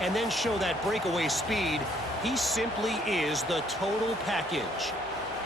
and then show that breakaway speed. He simply is the total package.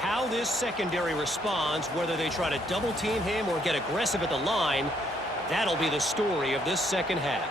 How this secondary responds, whether they try to double team him or get aggressive at the line, that'll be the story of this second half.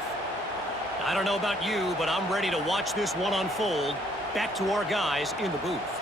I don't know about you, but I'm ready to watch this one unfold. Back to our guys in the booth.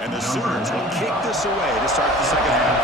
And the Sooners will kick this away to start the second half.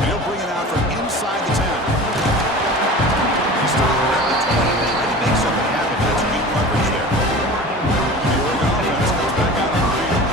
He'll bring it out from inside the 10. He's starting at the 20, trying to make something happen. That's good coverage there. The Oregon offense comes back out on the field.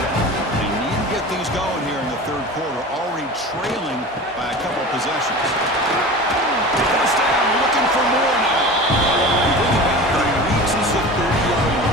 They need to get things going here in the third quarter, already trailing by a couple possessions. First down, looking for more now. They bring it back, but he reaches the 30-yard line.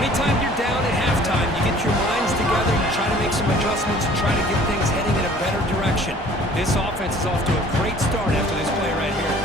Anytime you're down at halftime, you get your minds together, you try to make some adjustments and try to get things heading in a better direction. This offense is off to a great start after this play right here.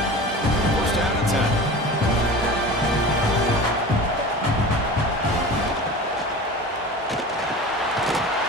First down and 10.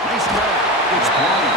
Nice grab. It's Bryant.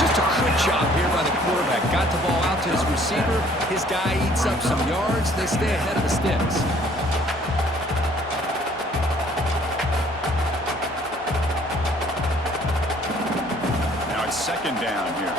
Just a good job here by the quarterback. Got the ball out to his receiver. His guy eats up some yards. They stay ahead of the sticks. Second down here.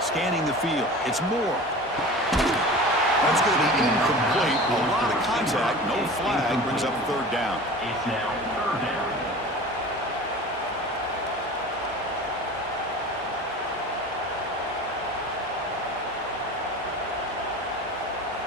Scanning the field. It's Moore. That's going to be incomplete. A lot of contact. No flag. Brings up third down. It's now third down.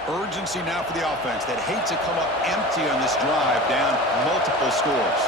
Urgency now for the offense that hates to come up empty on this drive, down multiple scores.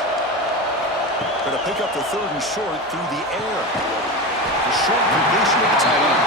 Going to pick up the third and short through the air. The short completion of the tight end.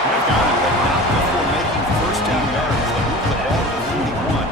They've got it, but not before making first down yards. They move the ball to the 41.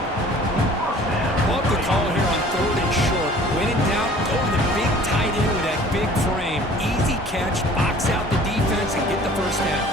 Love the call here on third and short. When in doubt, go to the big tight end with that big frame. Easy catch, box out the defense, and get the first down.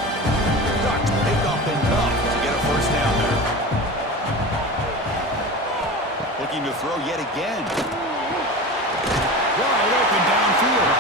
Ducks pick up enough to get a first down there. Looking to throw yet again. Wide open downfield.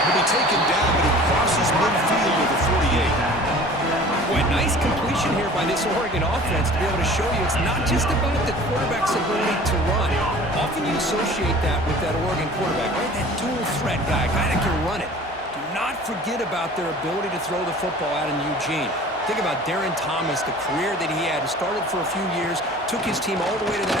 He'll be taken down, but he crosses midfield with a 48. Boy, nice completion here by this Oregon offense to be able to show you it's not just about the quarterback's ability to run. Often you associate that with that Oregon quarterback, right? That dual threat guy that can run it. Do not forget about their ability to throw the football out in Eugene. Think about Darren Thomas, the career that he had. He started for a few years, took his team all the way to the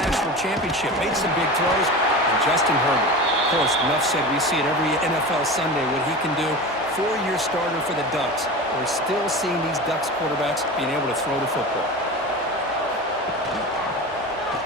national championship, made some big throws, and Justin Herbert. Of course, enough said, we see it every NFL Sunday what he can do. 4-year starter for the Ducks. We're still seeing these Ducks quarterbacks being able to throw the football.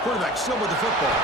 Quarterback still with the football.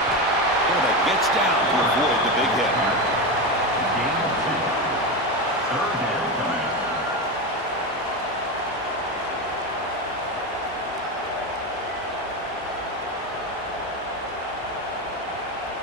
Quarterback gets down to avoid the big hit. Third down.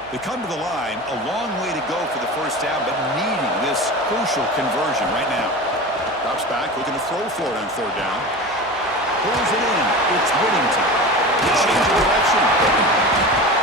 They come to the line, a long way to go for the first down, but needing this crucial conversion right now. Drops back, looking to throw for it on third down. Pulls it in. It's Whittington. They change the direction.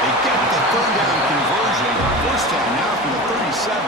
They get the third down conversion. First down now from the 37.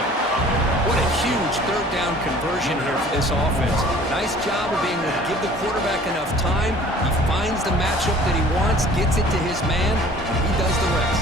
What a huge third down conversion here for this offense. Nice job of being able to give the quarterback enough time. He finds the matchup that he wants, gets it to his man, and he does the rest.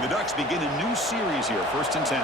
The Ducks begin a new series here, first and 10.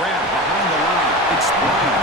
Grab behind the line. It's Bryant.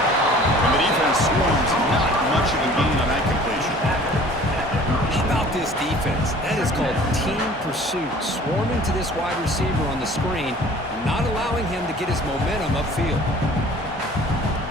And the defense swarms. Not much of a gain on that completion. How about this defense? That is called team pursuit. Swarming to this wide receiver on the screen, not allowing him to get his momentum upfield.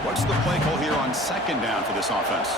What's the play call here on second down for this offense?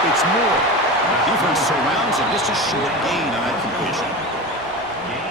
It's Moore. Defense surrounds him. Just a short gain on that completion.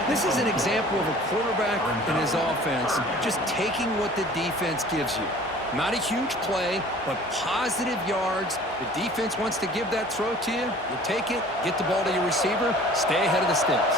This is an example of a quarterback and his offense just taking what the defense gives you. Not a huge play, but positive yards. The defense wants to give that throw to you. You take it, get the ball to your receiver, stay ahead of the sticks.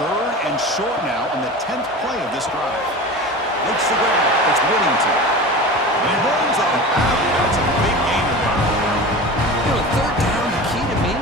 Third and short now on the 10th play of this drive. Looks the grab. It's Whittington. And he rolls out of bounds. That's a big gainer there. Third down, the key to me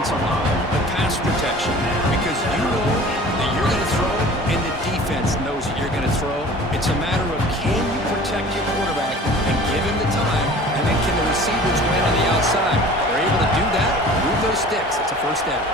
offensive line, the pass protection, because you know that you're going to throw and the defense knows that you're going to throw. It's a matter of can you protect your quarterback and give him the time, and then can the receivers win on the outside? They're able to do that, move those sticks. It's a first down.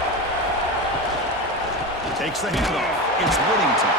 Takes the handoff. It's Whittington.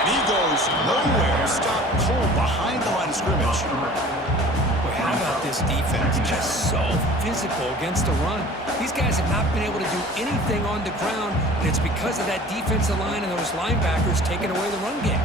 And he goes nowhere. Stop cold behind the line of scrimmage. Boy, how about this defense? Just so physical against the run. These guys have not been able to do anything on the ground, and it's because of that defensive line and those linebackers taking away the run game.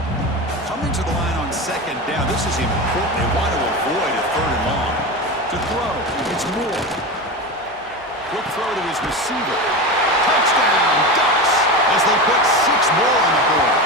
Coming to the line on second down. This is important. They want to avoid a third and long. To throw, it's Moore. Quick throw to his receiver. Touchdown, Ducks, as they put 6 more on the board.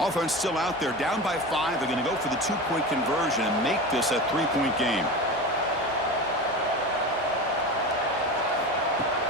Offense still out there, down by 5. They're going to go for the 2-point conversion and make this a 3-point game.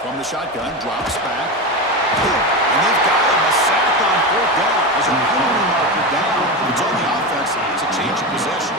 From the shotgun, drops back. And they've got him a sack on 4th down. There's a penalty marker down. If it's on the offense, it's a change of possession.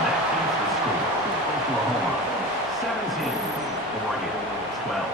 That is the score. Oklahoma 17, Oregon 12.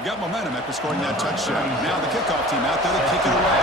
Got momentum after scoring that touchdown. Now the kickoff team out there to kick it away.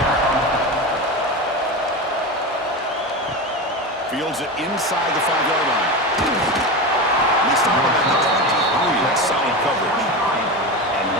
Fields it inside the 5-yard line. And they start at the 23. That's solid coverage.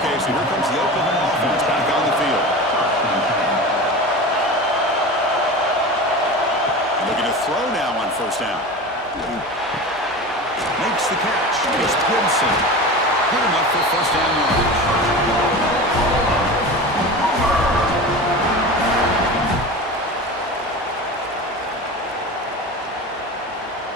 Okay, so here comes the Oklahoma offense back on the field. Looking to throw now on 1st down. Makes the catch. It's Gibson. Good enough for 1st down yardage.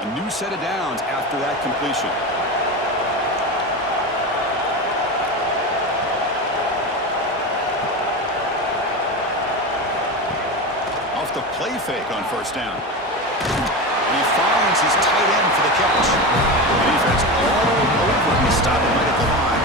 A new set of downs after that completion. Off the play fake on 1st down. And he finds his tight end for the catch. The defense all over him. He's stopping right at the line.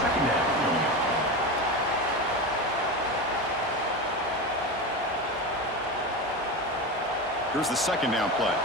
Second down. Here's the 2nd down play.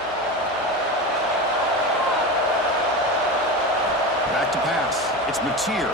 Back to pass. It's Mateer.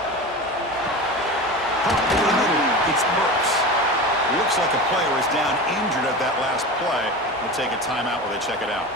Over the middle. It's Burks. Looks like a player is down injured at that last play. We'll take a timeout while they check it out.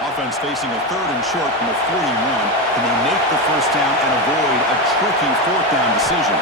Offense facing a 3rd and short from the 41. Can they make the 1st down and avoid a tricky 4th down decision?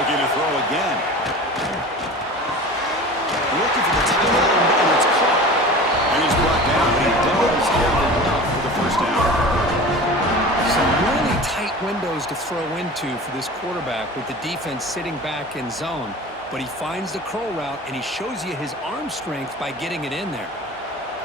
Looking to throw again. Looking for the tight end, and it's caught. And he's brought down. He does have enough for the 1st down. Some really tight windows to throw into for this quarterback with the defense sitting back in zone. But he finds the curl route, and he shows you his arm strength by getting it in there.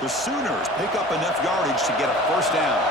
The Sooners pick up enough yardage to get a 1st down.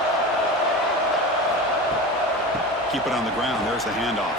Keep it on the ground. There's the handoff.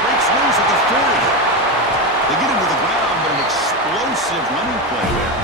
Breaks loose at the 40. They get him to the ground, but an explosive running play there.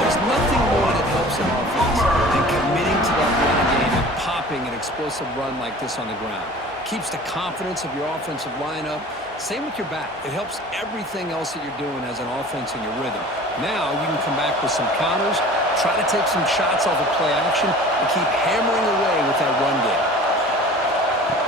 There's nothing more that helps an offense than committing to that run game and popping an explosive run like this on the ground. Keeps the confidence of your offensive lineup. Same with your back. It helps everything else that you're doing as an offense in your rhythm. Now you can come back with some counters, try to take some shots off of play action, and keep hammering away with that run game.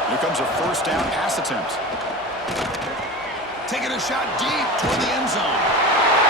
Here comes a 1st down pass attempt. Taking a shot deep toward the end zone.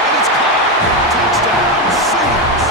And it's caught. Touchdown, Sooners.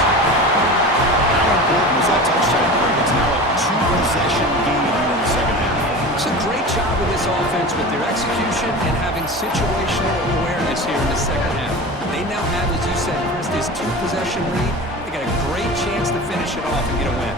How important was that touchdown break? It's now a 2-possession game here in the 2nd half. Does a great job with this offense with their execution and having situational awareness here in the second half. They now have, as you said, Chris, this 2-possession lead. They got a great chance to finish it off and get a win.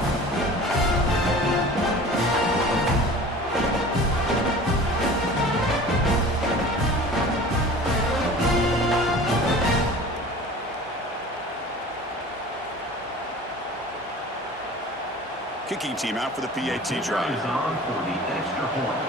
Kicking team out for the PAT try. Is on for the extra point.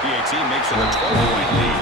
PAT makes it a 12-point lead.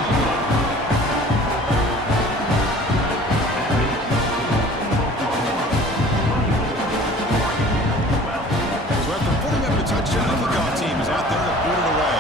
So after putting up the touchdown, the kickoff team is out there to boot it away.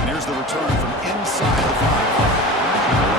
And here's the return from inside the 5.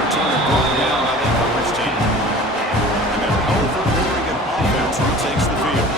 Return brought down by the coverage team. And their powerful Oregon offense takes the field.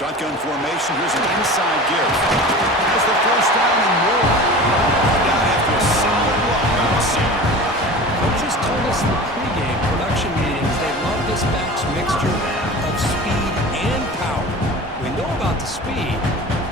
Shotgun formation. Here's an inside give. Has the first down and more. Brought down after a solid run by the senior. Coaches told us in the pregame production meetings they love this back's mixture of speed and power. We know about the speed.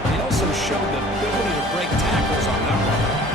They also showed the ability to break tackles on that run.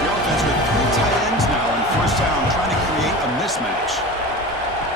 The offense with 3 tight ends now in first down, trying to create a mismatch.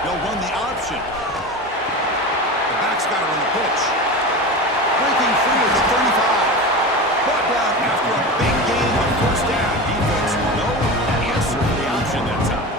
They'll run the option. The back's got it on the pitch. Breaking free at the 35. Brought down after a big game on first down. Defense, no answer for the option that time.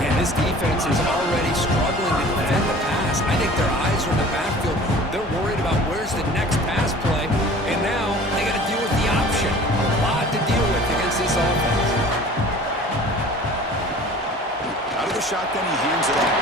Man, this defense is already struggling to defend the pass. I think their eyes are in the backfield. They're worried about where's the next pass play, and now they got to deal with the option. A lot to deal with against this offense. Out of the shotgun, he hands it off.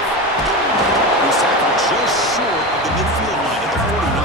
He's tackled just short of the midfield line at the 49.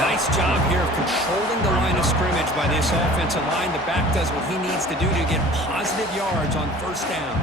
Nice job here of controlling the line of scrimmage by this offensive line. The back does what he needs to do to get positive yards on first down.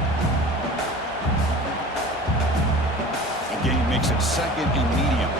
The game makes it second and medium.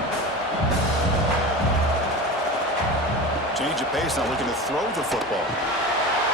Change of pace, now looking to throw the football.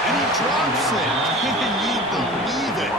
And he drops it. Can you believe it?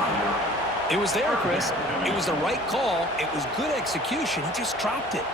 It was there, Chris. It was the right call. It was good execution. He just dropped it.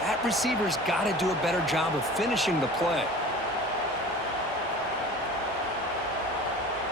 That receiver's got to do a better job of finishing the play.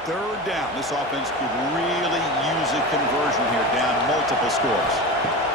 Third down. This offense could really use a conversion here, down multiple scores.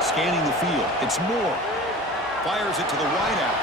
Scanning the field. It's Moore. Fires it to the wide out.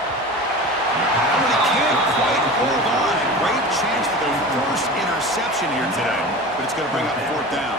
But he can't quite hold on. A great chance for their first interception here today. But it's going to bring up fourth down.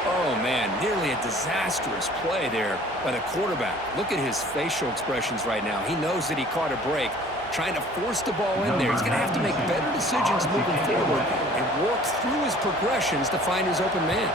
Oh, man, nearly a disastrous play there by the quarterback. Look at his facial expressions right now. He knows that he caught a break, trying to force the ball in there. He's going to have to make better decisions moving forward and work through his progressions to find his open man.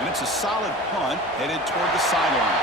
And it's a solid punt headed toward the sideline.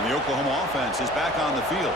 And the Oklahoma offense is back on the field.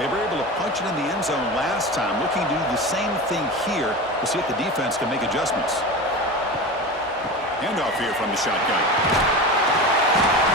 They were able to punch it in the end zone last time, looking to do the same thing here to see if the defense can make adjustments. Handoff here from the shotgun.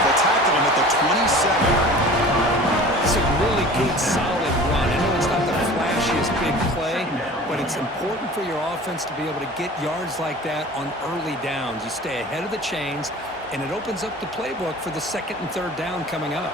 They'll tackle him at the 27. It's a really good, solid run. I know it's not the flashiest big play, but it's important for your offense to be able to get yards like that on early downs. You stay ahead of the chains, and it opens up the playbook for the second and third down coming up.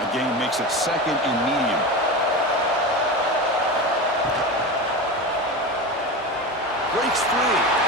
The game makes it second and medium. Breaks free.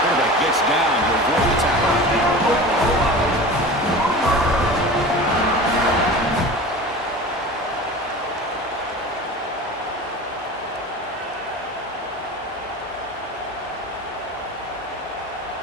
Quarterback gets down to avoid the tackle.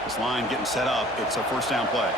This line getting set up. It's a first down play.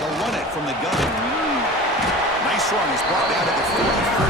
They'll run it from the gun. Nice run. He's brought down to the 44.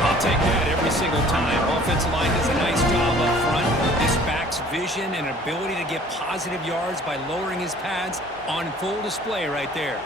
I'll take that every single time. Offensive line does a nice job up front. This back's vision and ability to get positive yards by lowering his pads on full display right there.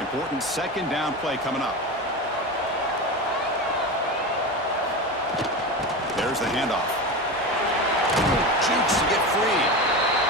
Important second down play coming up. There's the handoff. Jukes to get free.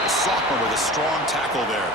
The sophomore with a strong tackle there.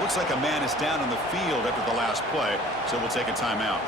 Looks like a man is down on the field after the last play, so we'll take a timeout.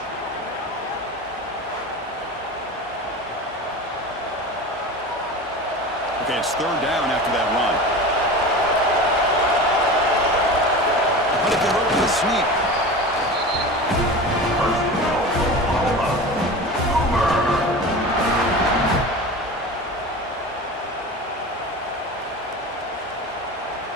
Okay, it's third down after that run. How did they work with the sneak?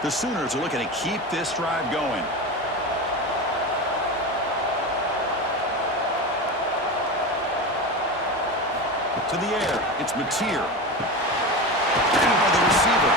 The Sooners are looking to keep this drive going. To the air, it's Mateer. Down by the receiver.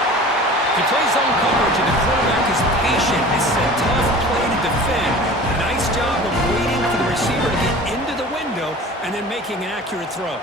He plays zone coverage, and the quarterback is patient. This is a tough play to defend. Nice job of waiting for the receiver to get into the window and then making an accurate throw.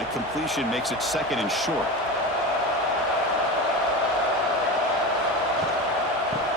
That completion makes it second and short.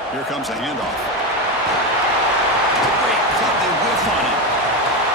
Here comes a handoff. Great cut, they whiff on it.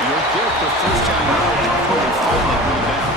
And they'll get the first down yardage before they finally bring it down.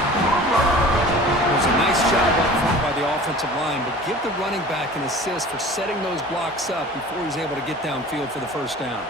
It was a nice job up front by the offensive line, but give the running back an assist for setting those blocks up before he's able to get downfield for the first down.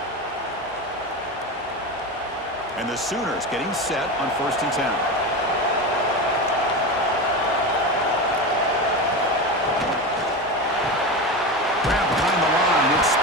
And the Sooners getting set on 1st and 10.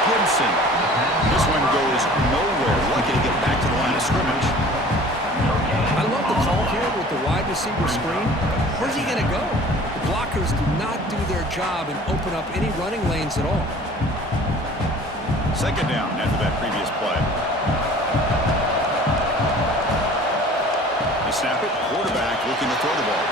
Gibson. This one goes nowhere. Lucky to get back to the line of scrimmage. I love the call here with the wide receiver screen. Where's he going to go? The blockers do not do their job and open up any running lanes at all. Second down after that previous play. They snap it. Quarterback looking to throw the ball.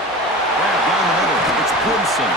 Grab down the middle. It's Gibson.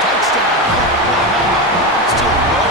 Touchdown. Still no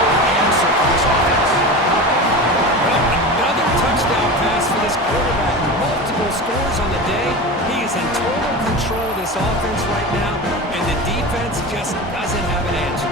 answer for this offense. Well, another touchdown pass for this quarterback. Multiple scores on the day. He is in total control of this offense right now, and the defense just doesn't have an answer.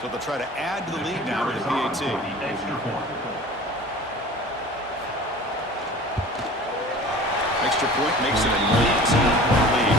So they'll try to add to the lead now with the PAT. Extra point makes it a 19-point lead.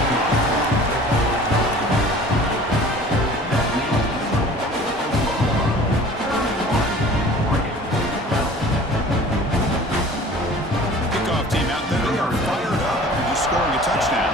Kickoff team out there. They are fired up after just scoring a touchdown.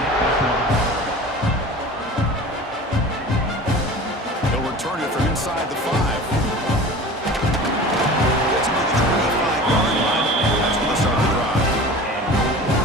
Turn it from inside the 5. Gets him to the 25-yard line. That's when they start the drive.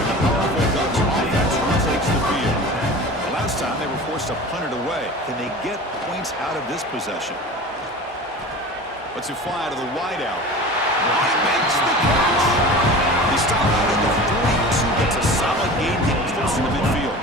And the powerful Ducks offense takes the field. The last time they were forced to punt it away. Can they get points out of this possession? Let's it fly out of the wideout. He makes the catch. They stop out at the 42. Gets a solid gain getting close to the midfield.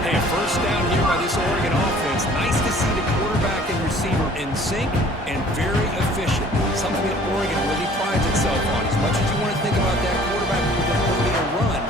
Hey, a first down here by this Oregon offense. Nice to see the quarterback and receiver in sync and very efficient. Something that Oregon really prides itself on. As much as you want to think about that quarterback with their ability to run,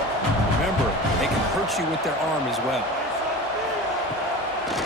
remember, they can hurt you with their arm as well.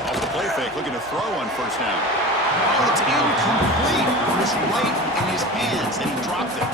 Off the play fake, looking to throw on first down. Oh, it's incomplete. It was right in his hands, and he dropped it.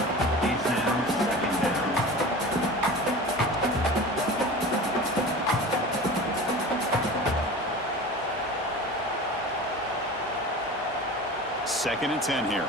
Second and 10 here.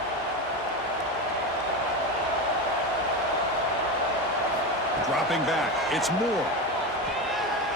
Dropping back. It's Moore.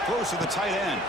Throws to the tight end.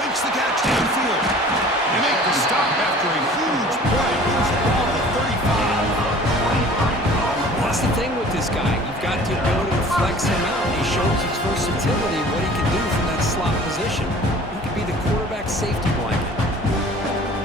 Makes the catch downfield. They make the stop after a huge play. Moves the ball to 35. That's the thing with this guy. You've got the ability to flex him out. He shows his versatility, what he can do from that slot position. He can be the quarterback safety blanket.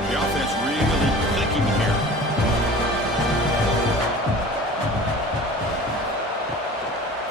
The offense really clicking here.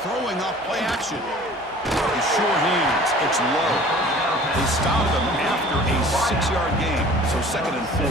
Throwing off play action. With sure hands. It's low. They stop him after a 6-yard gain. So second and 4.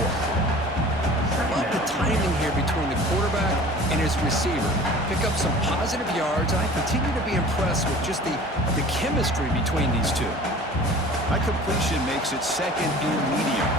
Love the timing here between the quarterback and his receiver. Pick up some positive yards, and I continue to be impressed with just the chemistry between these two. That completion makes it second and medium.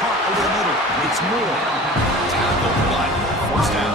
Caught over the middle. It's Moore. Tackle, but first down.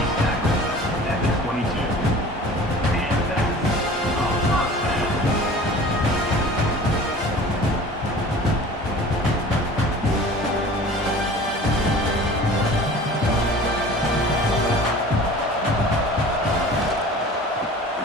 He's tackled at the 22. And that's a first down.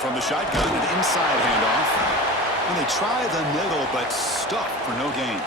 From the shotgun, an inside handoff. And they try the middle, but stuffed for no gain.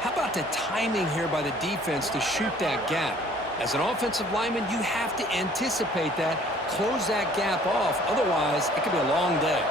How about the timing here by the defense to shoot that gap? As an offensive lineman, you have to anticipate that, close that gap off. Otherwise, it could be a long day.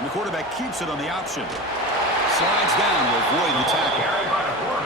And the quarterback keeps it on the option. Slides down to avoid the tackle.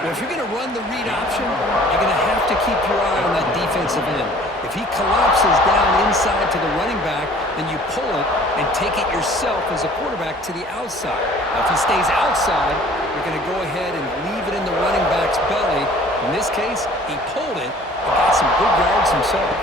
Well, if you're going to run the read option, you're going to have to keep your eye on that defensive end. If he collapses down inside to the running back, then you pull it and take it yourself as a quarterback to the outside. Now, if he stays outside, you're going to go ahead and leave it in the running back's belly. In this case, he pulled it and got some good yards himself.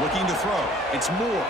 Looking to throw. It's Moore.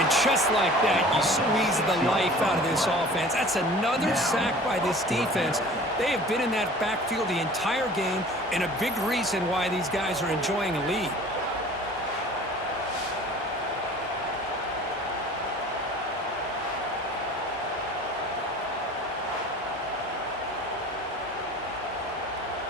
And just like that, you squeeze the life out of this offense. That's another sack by this defense. They have been in that backfield the entire game, and a big reason why these guys are enjoying a lead.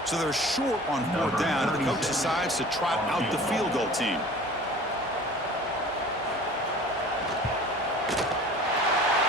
So they're short on fourth down, and the coach decides to trot out the field goal team.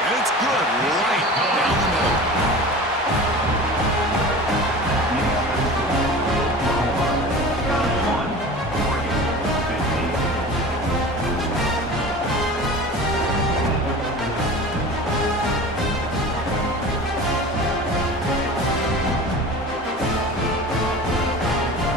And it's good, right down the middle.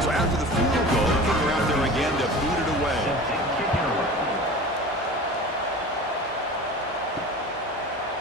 So after the field goal, the kicker out there again to boot it away.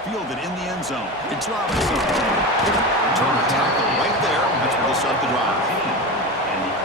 Fielded in the end zone. It's Robinson. Return tackle right there. That's where they'll start the drive.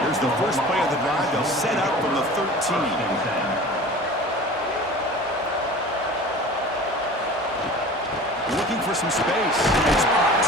Here's the first play of the drive. They'll set up from the 13. Looking for some space. It's Ott.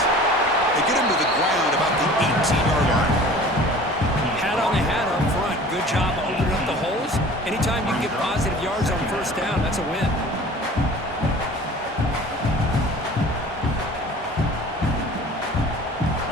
They get him to the ground about the 18-yard line. Hat on the hat up front. Good job opening up the holes. Anytime you get positive yards on first down, that's a win.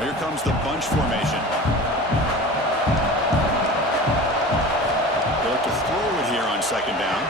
Here comes the bunch formation. They look to throw it here on second down.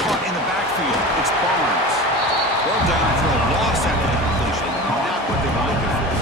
Caught in the backfield. It's Barnes. Brought down for a loss after the completion. Not what they were looking for.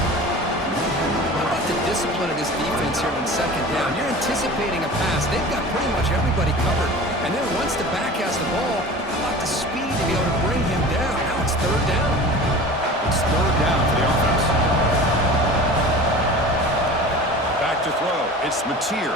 How about the discipline of this defense here on second down? You're anticipating a pass. They've got pretty much everybody covered. And then once the back has the ball, how about the speed to be able to bring him down? Now it's third down. It's third down for the offense. Back to throw. It's Mateer.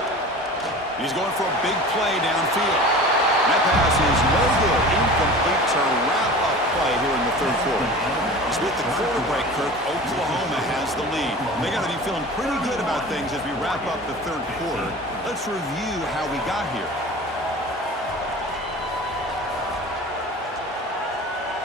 He's going for a big play downfield. That pass is no good. Incomplete to wrap up play here in the third quarter. As with the quarter break, Kirk, Oklahoma has the lead. They got to be feeling pretty good about things as we wrap up the third quarter. Let's review how we got here.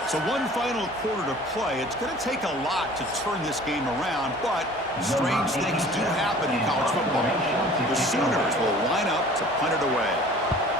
So one final quarter to play. It's going to take a lot to turn this game around, but strange things do happen in college football. The Sooners will line up to punt it away.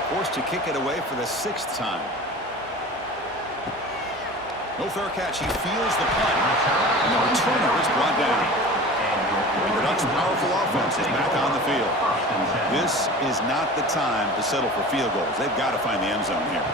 Forced to kick it away for the sixth time. No fair catch. He feels the punt. And the returner is brought down. The Ducks' powerful offense is back on the field. This is not the time to settle for field goals. They've got to find the end zone here.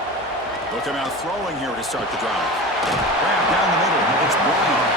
Look him out throwing here to start the drive. Grab down the middle. It's Bryant.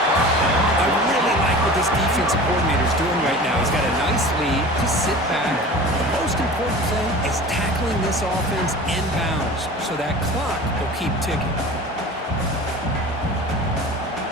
I really like what this defensive coordinator is doing right now. He's got a nice lead to sit back. The most important thing is tackling this offense inbounds so that clock will keep ticking.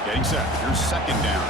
Getting set. Here's second down.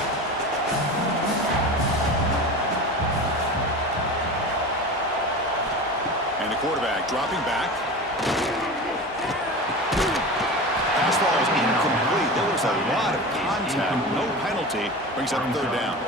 And the quarterback dropping back. Pass ball is incomplete. There was a lot of contact. No penalty. Brings up third down.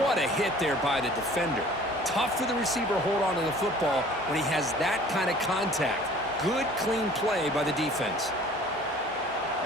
What a hit there by the defender. Tough for the receiver to hold on to the football when he has that kind of contact. Good, clean play by the defense.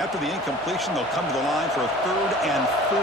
After the incompletion, they'll come to the line for a 3rd and 4.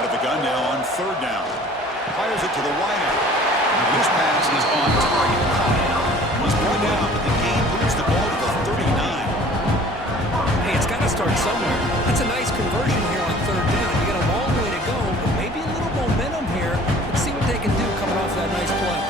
Out of the gun now on 3rd down. Fires it to the wideout. And this pass is on target. He's brought down, but the game moves the ball to the 39. Hey, it's got to start somewhere. That's a nice conversion here on 3rd down. You got a long way to go, but maybe a little momentum here. Let's see what they can do coming off that nice play.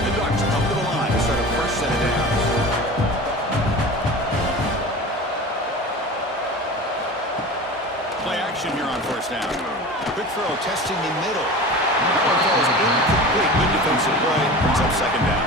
The Ducks come to the line to start a fresh set of downs. Play action here on 1st down. Quick throw, testing the middle. That one falls incomplete. Good defensive play. Brings up 2nd down.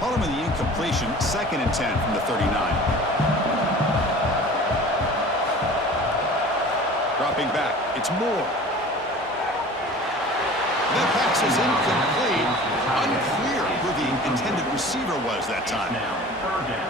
Following the incompletion, 2nd and 10 from the 39. Dropping back, it's Moore. That pass is incomplete. Unclear who the intended receiver was that time. Now, 3rd down.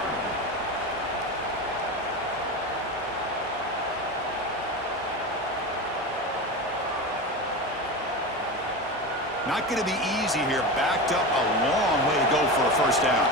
Not going to be easy here. Backed up a long way to go for a 1st down.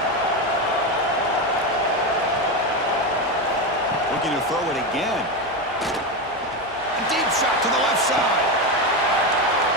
Looking to throw it again. A deep shot to the left side.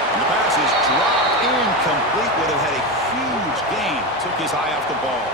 And the pass is dropped incomplete. Would have had a huge gain. Took his eye off the ball.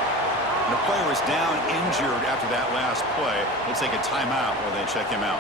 And the player is down injured after that last play. We'll take a timeout while they check him out.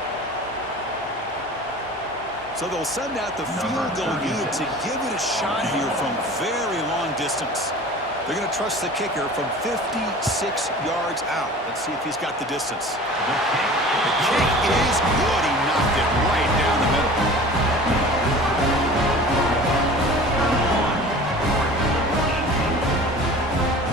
So they'll send out the field goal unit to give it a shot here from very long distance. They're going to trust the kicker from 56 yards out. Let's see if he's got the distance. The kick is good. He knocked it right down the middle.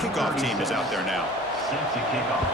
Kickoff team is out there now. Set to kick off.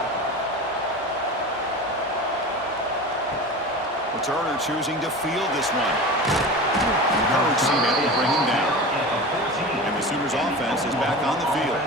Returner choosing to field this one. Coverage team able to bring him down. And the Sooners offense is back on the field.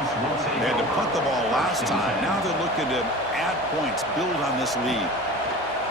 They had to punt the ball last time. Now they're looking to add points, build on this lead.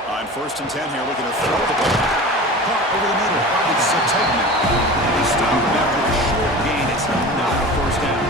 On 1st and 10 here, looking to throw the ball. Caught over the middle. It's a tight one. They stop him after a short gain. It's not a 1st down.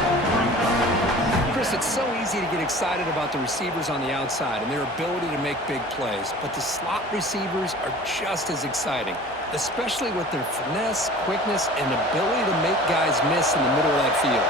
Chris, it's so easy to get excited about the receivers on the outside and their ability to make big plays, but the slot receivers are just as exciting, especially with their finesse, quickness, and ability to make guys miss in the middle of that field.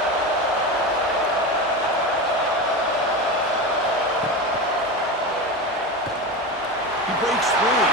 He breaks free.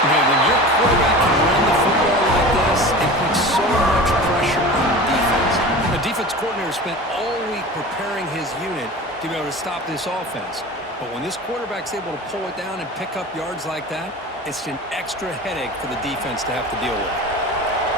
Man, when your quarterback can run the football like this, it puts so much pressure on the defense. The defense coordinator spent all week preparing his unit to be able to stop this offense. But when this quarterback's able to pull it down and pick up yards like that, it's an extra headache for the defense to have to deal with.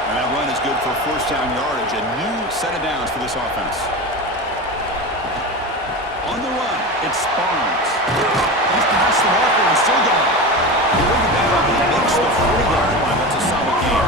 And that run is good for 1st down yardage. A new set of downs for this offense. On the run, it's Barnes. He's past the marker and still going. He bring it down and makes the 40-yard line. That's a solid game.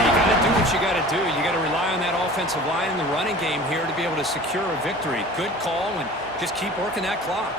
You got to do what you got to do. You got to rely on that offensive line in the running game here to be able to secure a victory. Good call, and just keep working that clock.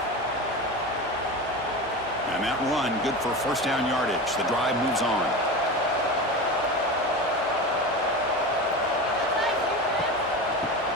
And that run, good for 1st down yardage. The drive moves on.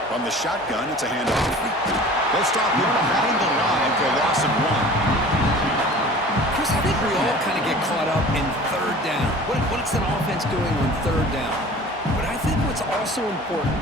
From the shotgun, it's a handoff. They'll stop him behind the line for a loss of 1. Chris, I think we all kind of get caught up in 3rd down. What's an offense doing on 3rd down? But I think what's also important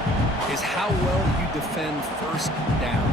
is how well you defend 1st down.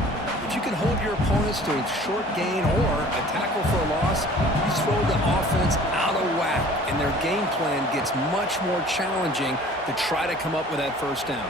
If you can hold your opponents to a short gain or a tackle for a loss, you throw the offense out of whack, and their game plan gets much more challenging to try to come up with that 1st down.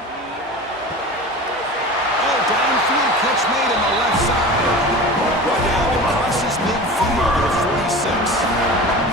Oh, downfield catch made on the left side. Brought down and crosses midfield to the 46.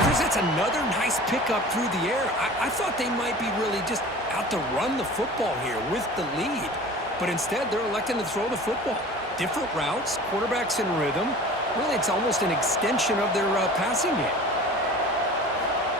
Chris, that's another nice pickup through the air. I thought they might be really just out to run the football here with the lead. But instead, they're electing to throw the football. Different routes, quarterbacks in rhythm. Really, it's almost an extension of their passing game.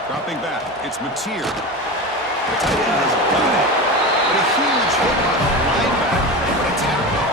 Dropping back, it's Mateer. The tight end has got it. But a huge hit by the linebacker. What a tackle.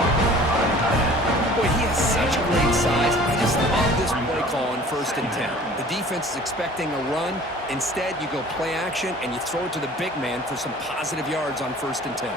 Boy, he has such great size. I just love this play call on 1st and 10. The defense is expecting a run. Instead, you go play action, and you throw it to the big man for some positive yards on 1st and 10.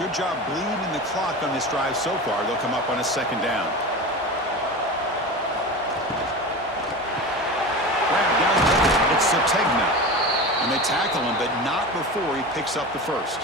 Good job bleeding the clock on this drive so far. They'll come up on a 2nd down. It's Sategna, and they tackle him, but not before he picks up the first.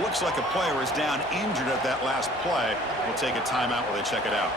Looks like a player is down injured at that last play. We'll take a timeout while they check it out.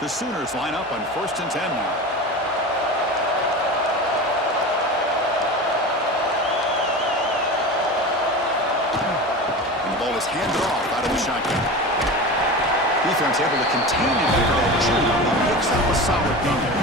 The Sooners line up on 1st and 10 now. And the ball is handed off out of the shotgun. Defense able to contain him after that chew. He picks up a solid gain.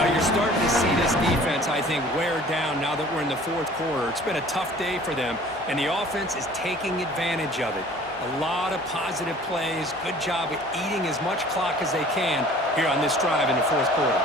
Now you're starting to see this defense, I think, wear down now that we're in the 4th quarter. It's been a tough day for them, and the offense is taking advantage of it. A lot of positive plays. Good job of eating as much clock as they can here on this drive in the 4th quarter.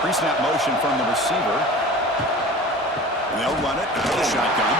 Pre-snap motion from the receiver. And they'll run it out of the shotgun.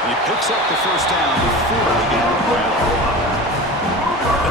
He picks up the first down before the game of the ground.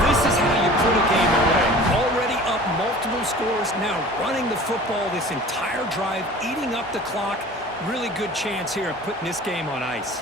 This is how you put a game away. Already up multiple scores, now running the football this entire drive, eating up the clock. Really good chance here of putting this game on ice.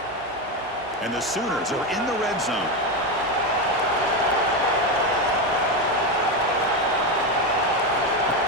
And the Sooners are in the red zone.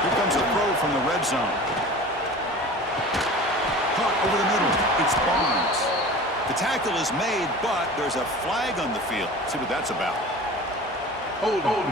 Here comes a throw from the red zone. Caught over the middle. It's Barnes. The tackle is made, but there's a flag on the field. See what that's about. Hold on.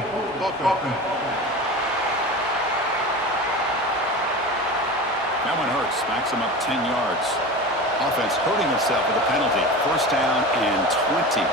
That one hurts. Smacks him up 10 yards. Offense hurting itself with a penalty. 1st down and 20.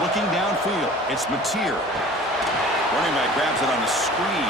Looking downfield, it's Mateer. Running back grabs it on the screen.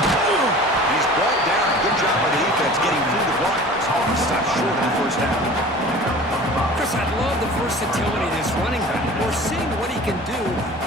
And he's brought down. Good job by the defense getting through the blockers. Stopped short of the 1st down. Chris, I love the versatility of this running back. We're seeing what he can do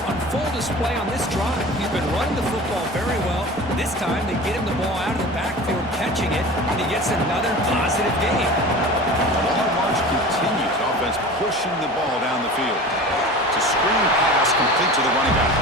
on full display on this drive. He's been running the football very well. This time, they get him the ball out of the backfield, catching it, and he gets another positive gain. The long march continues. Offense pushing the ball down the field. It's a screen pass complete to the running back.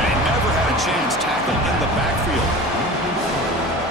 And he never had a chance tackled in the backfield.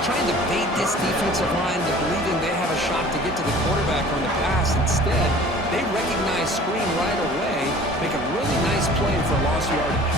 Trying to bait this defensive line to believing they have a shot to get to the quarterback on the pass. Instead, they recognize screen right away, make a really nice play for lost yardage.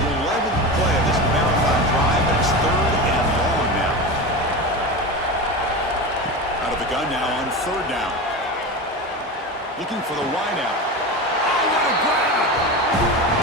The 11th play of this marathon drive, and it's 3rd and long now. Out of the gun now on 3rd down. Looking for the wideout. Oh, what a grab!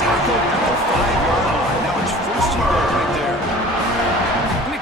Tackled at the 5-yard line. Now it's 1st and goal right there.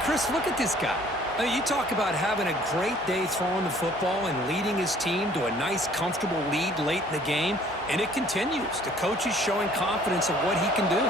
Chris, look at this guy. I mean, you talk about having a great day throwing the football and leading his team to a nice, comfortable lead late in the game, and it continues. The coach is showing confidence of what he can do.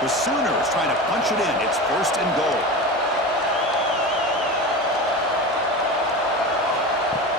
The Sooners trying to punch it in. It's 1st and goal.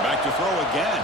Back to throw again.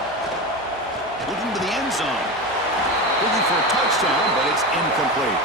Looking to the end zone. Looking for a touchdown, but it's incomplete.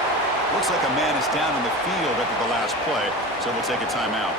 Looks like a man is down in the field after the last play, so we'll take a timeout.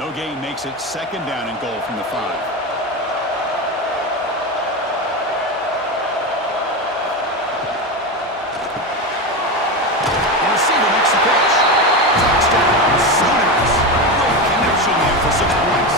No gain makes it 2nd down and goal from the 5. The receiver makes the catch. Touchdown, Sooners. Great connection there for 6 points.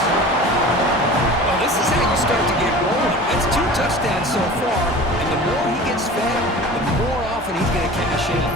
Well, this is how you start to get rolling. That's 2 touchdowns so far, and the more he gets fed, the more often he's going to cash in.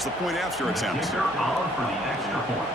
comes the point after attempt. Kicker on for the extra point.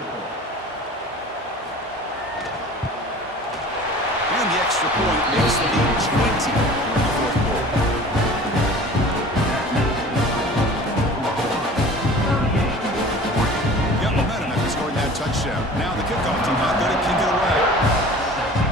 And the extra point makes the lead 20 in the fourth quarter. Got momentum after scoring that touchdown. Now the kickoff team out there to kick it away.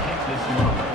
Kick this one away.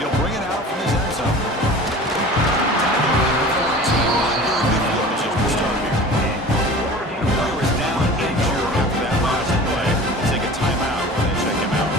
He'll bring it out from his end zone. 14, not very good field position to start here. The player is down injured after that last play. Take a timeout and then check him out.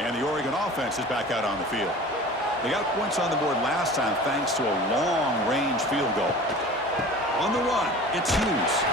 And the Oregon offense is back out on the field. They got points on the board last time thanks to a long-range field goal. On the run, it's Hughes.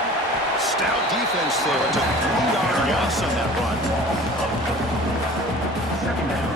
Stout defense there. It's a 3-yard loss on that run. Second down.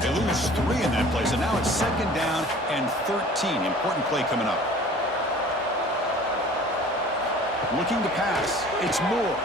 They lose 3 in that play, so now it's second down and 13. Important play coming up. Looking to pass. It's Moore.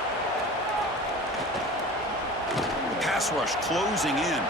The pass rush closing in.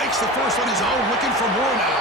Makes the first on his own, looking for more now.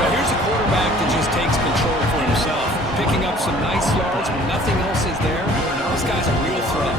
Now here's a quarterback that just takes control for himself. Picking up some nice yards when nothing else is there. This guy's a real threat.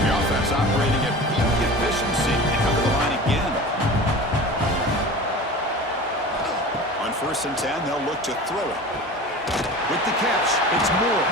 The offense operating at peak efficiency. They come to the line again. On 1st and 10, they'll look to throw it. With the catch, it's Moore.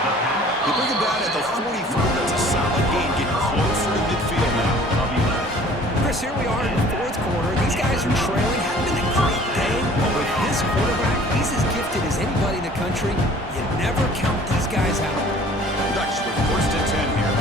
They bring him down at the 44. That's a solid gain, getting closer to midfield now. Chris, here we are in the fourth quarter. These guys are trailing. Haven't been a great day, but with this quarterback, he's as gifted as anybody in the country. You never count these guys out. Ducks with 1st and 10 here.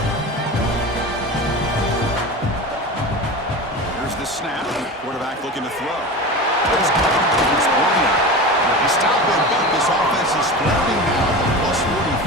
Here's the snap. Quarterback looking to throw. It's Bryant. He stopped him, but this offense is splitting now from plus 43.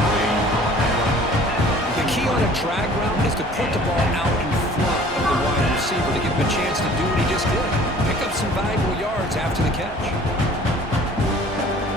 The key on a drag route is to put the ball out in front of the wide receiver to give him a chance to do what he just did. Pick up some valuable yards after the catch.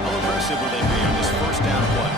How aggressive will they be on this first down play?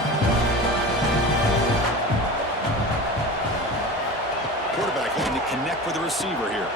Quarterback looking to connect with the receiver here.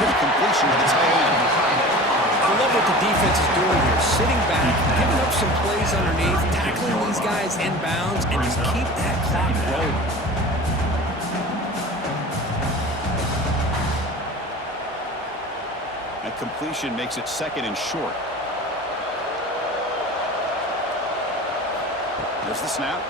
Good completion to the tight end. I love what the defense is doing here. Sitting back, giving up some plays underneath, tackling these guys in bounds, and just keep that clock rolling. That completion makes it 2nd and short. There's the snap.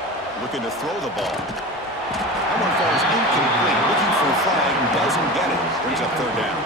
Looking to throw the ball. That one falls incomplete. Looking for a flag. Doesn't get it. Brings up 3rd down.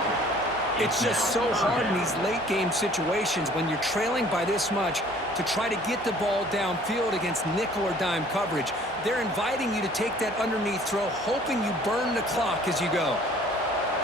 It's just so hard in these late-game situations when you're trailing by this much to try to get the ball downfield against nickel or dime coverage. They're inviting you to take that underneath throw, hoping you burn the clock as you go.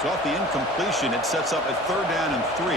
So off the incompletion, it sets up a 3rd down and 3.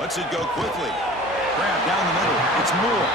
Lets it go quickly. Grab down the middle. It's Moore.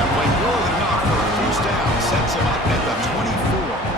That play more than enough for a 1st down. Sets him up at the 24.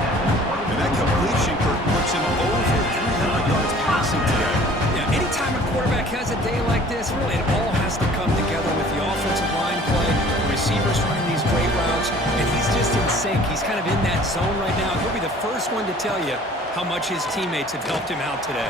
And that completion, Kirk, puts him over 300 yards passing today. Yeah, anytime a quarterback has a day like this, really it all has to come together with the offensive line play, the receivers running these great routes, and he's just in sync. He's kind of in that zone right now. He'll be the first one to tell you how much his teammates have helped him out today.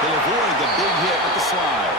They'll avoid the big hit with the slide.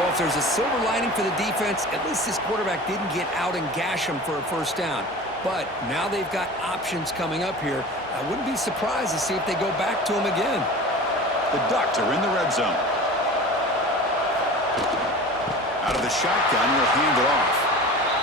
Well, if there's a silver lining for the defense, at least this quarterback didn't get out and gash him for a 1st down. But now they've got options coming up here. I wouldn't be surprised to see if they go back to him again. The Ducks are in the red zone. Out of the shotgun, will hand it off.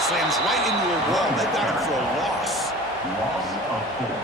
Slams right into a wall. They got him for a loss. Loss of 4.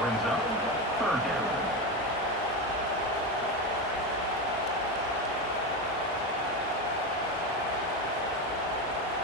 Brings up 3rd down.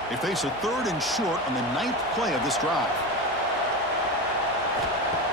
They face a 3rd and short on the 9th play of this drive.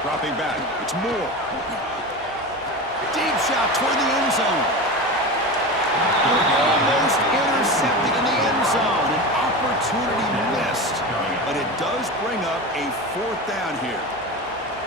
Dropping back, it's Moore. Deep shot toward the end zone. Almost intercepted in the end zone. An opportunity missed, but it does bring up a 4th down here.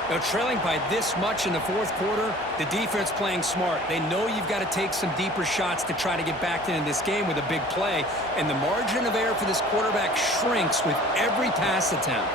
Now, trailing by this much in the fourth quarter, the defense playing smart. They know you've got to take some deeper shots to try to get back into this game with a big play, and the margin of error for this quarterback shrinks with every pass attempt.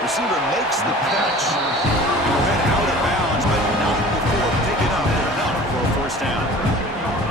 Receiver makes the catch. He'll head out of bounds, but not before picking up enough for a first down.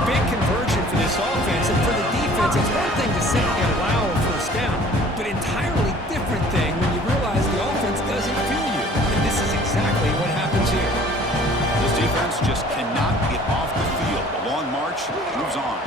Big conversion for this offense, and for the defense, it's one thing to simply allow a first down, but entirely different thing when you realize the offense doesn't feel you. And this is exactly what happens here. This defense just cannot get off the field. The long march moves on.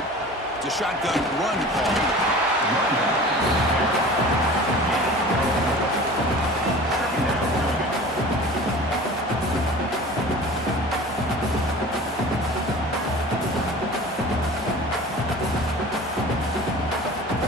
It's a shotgun run call.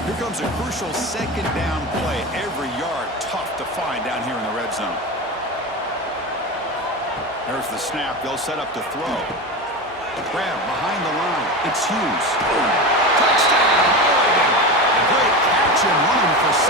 Here comes a crucial second down play. Every yard tough to find down here in the red zone. There's the snap. They'll set up to throw. Grab behind the line. It's Hughes. Touchdown, Oregon. A great catch and run for 6.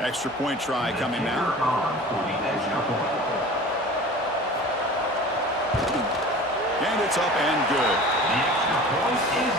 Extra point try coming now. And it's up and good. The extra point is good.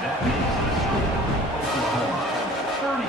That makes the score Oklahoma 38,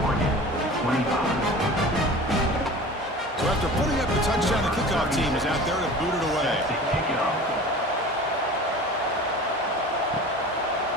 Oregon 25. So after putting up the touchdown, the kickoff team is out there to boot it away. To kick it off.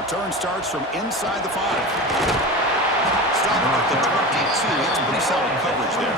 Return starts from inside the 5. Stop at the 22. That's pretty solid coverage there.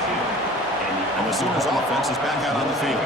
And the Sooners offense is back out on the field.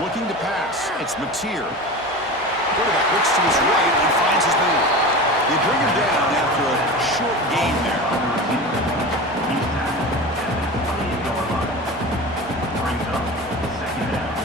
Looking to pass. It's Mateer. Quarterback looks to his right and finds his man. They bring him down after a short gain there. Brings up second down.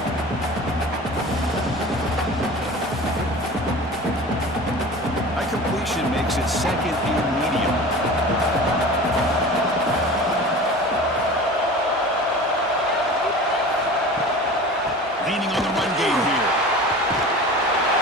That completion makes it second and medium. Leaning on the run game here.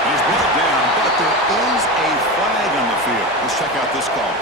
He's brought down, but there is a flag on the field. Let's check out this call.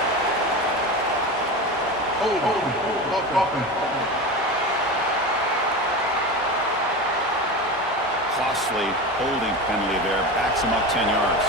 Costly holding penalty there. Backs him up 10 yards.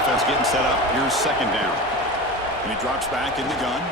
Offense getting set up. Here's second down. And he drops back in the gun.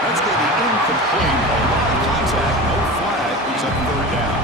That's going to be incomplete. A lot of contact. No flag. He's up third down.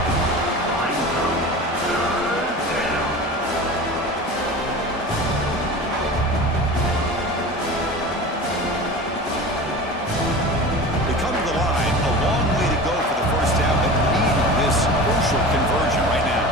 They come to the line. A long way to go for the first down, but need this crucial conversion right now.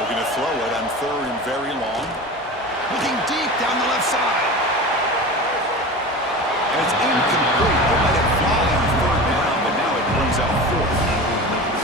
Looking to throw it on third and very long. Looking deep down the left side. And it's incomplete. They let it fly on third down, but now it brings out fourth.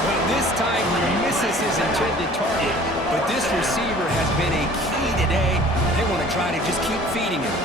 Well, this time he misses his intended target, but this receiver has been a key today. They want to try to just keep feeding him.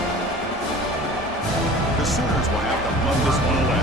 The Sooners will have to run this one away.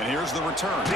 And here's the return. The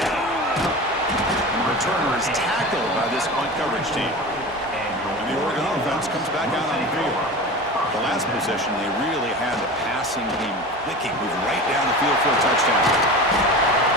returner is tackled by this punt coverage team. And the Oregon offense comes back out on the field. The last possession, they really had the passing game clicking. Moved right down the field for a touchdown.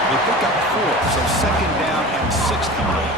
They pick up 4, so second down and 6 coming up.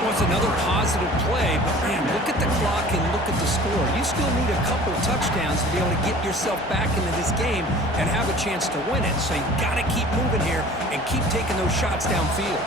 Well, it's another positive play, but man, look at the clock and look at the score. You still need a couple touchdowns to be able to get yourself back into this game and have a chance to win it. So you got to keep moving here and keep taking those shots downfield.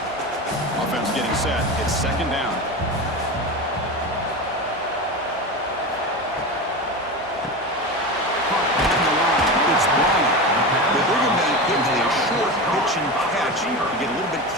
Offense getting set. It's second down.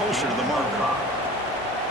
closer to the marker.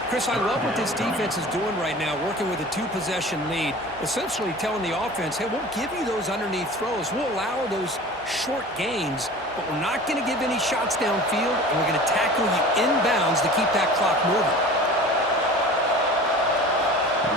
Chris, I love what this defense is doing right now, working with a two-possession lead, essentially telling the offense, hey, we'll give you those underneath throws. We'll allow those short gains, but we're not going to give any shots downfield, and we're going to tackle you inbounds to keep that clock moving.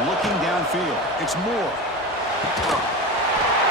Looking downfield. It's Moore.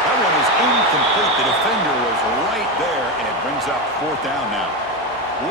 That one is incomplete. The defender was right there, and it brings up 4th down now.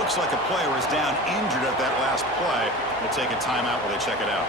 Looks like a player is down injured at that last play. We'll take a timeout while they check it out.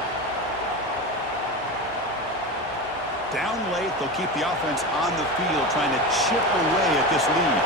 Down late, they'll keep the offense on the field trying to chip away at this lead.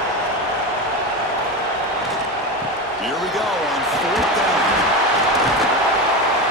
Here we go on 4th down.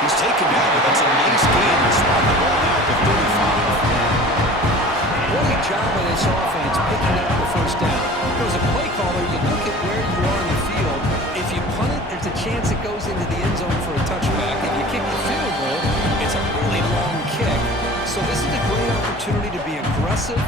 He's taken down, but that's a nice game. They spot the ball now at the 35. Great job by this offense picking up the 1st down. As a play caller, you look at where you are in the field. If you punt it, there's a chance it goes into the end zone for a touchback. If you kick the field goal, it's a really long kick. So this is a great opportunity to be aggressive,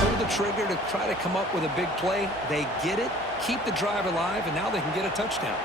pull the trigger to try to come up with a big play. They get it, keep the drive alive, and now they can get a touchdown.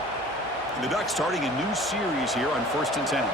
And the Ducks starting a new series here on 1st and 10.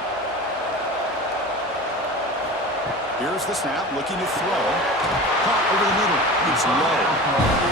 Here's the snap, looking to throw. Caught over the middle. It's low.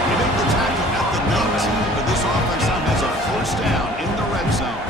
They make the tackle at the 19, but this offense now has a 1st down in the red zone.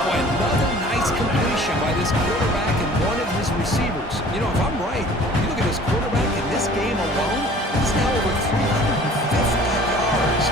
Boy, another nice completion by this quarterback and one of his receivers. You know, if I'm right, you look at this quarterback in this game alone, he's now over 350 yards.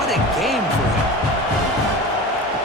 What a game for him.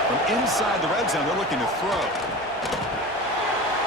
From inside the red zone, they're looking to throw.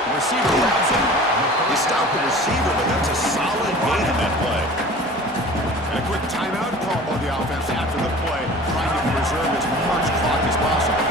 The receiver grabs him. He stopped the receiver, but that's a solid gain in that play. And a quick timeout call by the offense after the play, trying to preserve as much clock as possible.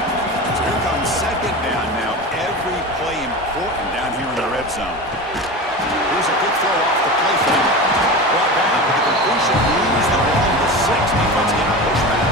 So here comes 2nd down now. Every play important down here in the red zone. Here's a good throw off the play fake. Brought down with the completion. Lose the ball to 6. Defense getting pushed back.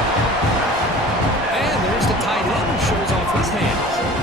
And there's the tight end who shows off his hands.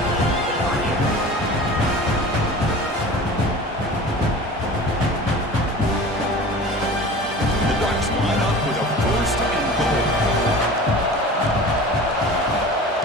Line up with a 1st and goal.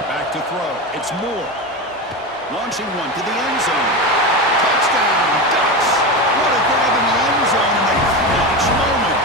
Back to throw. It's Moore. Launching one to the end zone. Touchdown, Ducks. What a grab in the end zone in a clutch moment.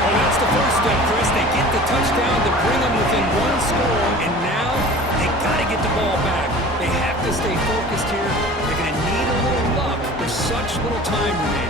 Well, that's the first step, Chris. They get the touchdown to bring them within 1 score, and now they got to get the ball back. They have to stay focused here. They're going to need a little luck with such little time remaining.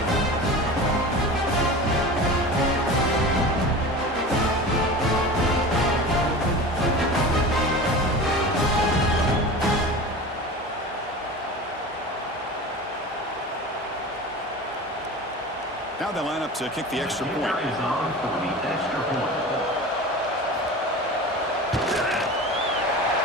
Now they line up to kick the extra point. Is on for the extra point.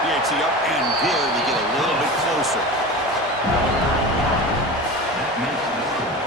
The AT up and good to get a little bit closer. That makes the score.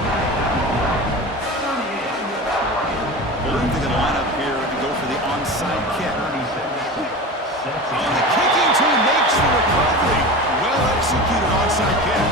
I believe they're going to line up here and go for the onside kick. And the kicking team makes the recovery. Well executed onside kick.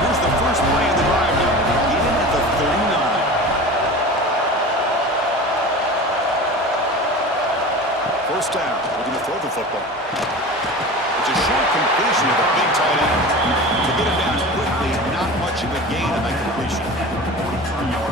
Here's the first play of the drive now. Beginning at the 39. First down, looking to throw the football. It's a short completion with a big tight end. To get it down quickly, not much of a gain on that completion.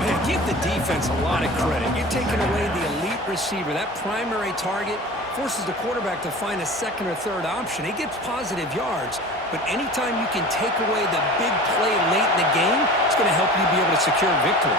Man, give the defense a lot of credit. You're taking away the elite receiver. That primary target forces the quarterback to find a 2nd or 3rd option. He gets positive yards, but anytime you can take away the big play late in the game, it's going to help you be able to secure victory.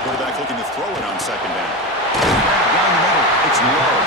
Quarterback looking to throw it on 2nd down. Down the middle, it's low.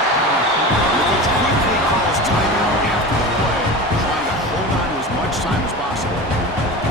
The coach quickly calls timeout after the play, trying to hold on to as much time as possible.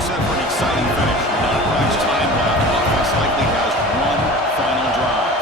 Set for an exciting finish. Not much time left. Offense likely has one final drive.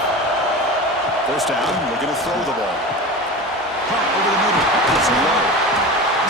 First down, looking to throw the ball. Caught over the middle. It's low.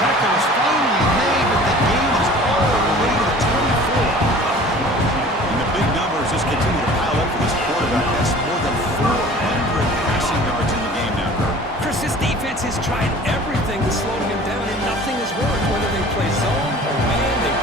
Tackle is finally made, but the game is all the way to the 24. And the big numbers just continue to pile up for this quarterback. That's more than 400 passing yards in the game now, Kirk. Chris, this defense has tried everything to slow him down, and nothing has worked. Whether they play zone or man, they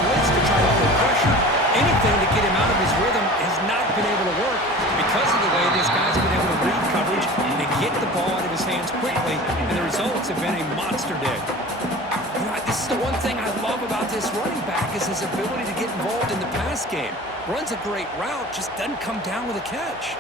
this game. Runs a great route, just doesn't come down with a catch.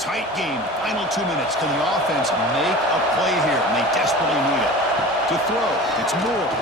Tight game. Final 2 minutes. Can the offense make a play here? And they desperately need it. To throw, it's Moore.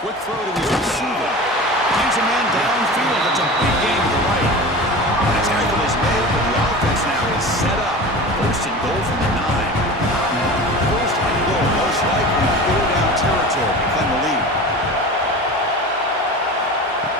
Quick throw to his receiver. Finds a man downfield. It's a big game to the right. The tackle is made, but the offense now is set up. First and goal from the 9. First and goal, most likely 4-down territory to claim the lead.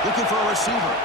Looking for a receiver.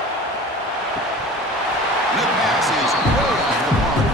And the pass is way off the mark.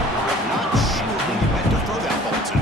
Not sure who he meant to throw that ball to.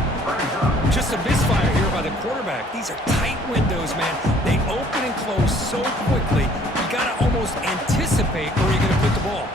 Just a misfire here by the quarterback. These are tight windows, man. They open and close so quickly, you got to almost anticipate where you're going to put the ball.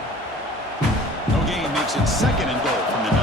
No gain makes it second and goal from the 9.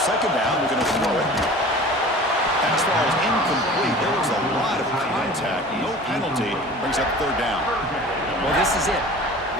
Second down, we're going to throw it. Pass ball is incomplete. There was a lot of contact. No penalty. Brings up third down. Well, this is it.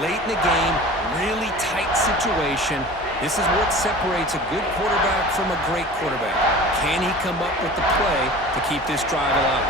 Late in the game, really tight situation. This is what separates a good quarterback from a great quarterback. Can he come up with the play to keep this drive alive?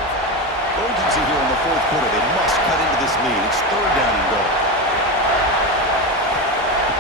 Urgency here in the fourth quarter. They must cut into this lead. It's third down and goal.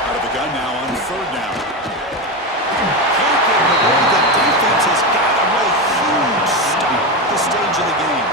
Out of the gun now on third down. Can't get in the way. The defense has got him with a huge stop at the stage of the game.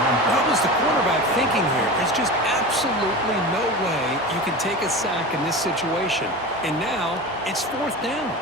What was the quarterback thinking here? There's just absolutely no way you can take a sack in this situation. And now it's fourth down.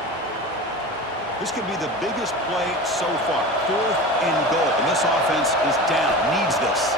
This could be the biggest play so far. Fourth and goal. And this offense is down. Needs this.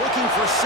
Looking for 6.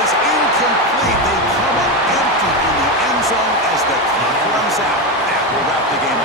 Is incomplete. They come up empty in the end zone as the clock runs out. That will wrap the game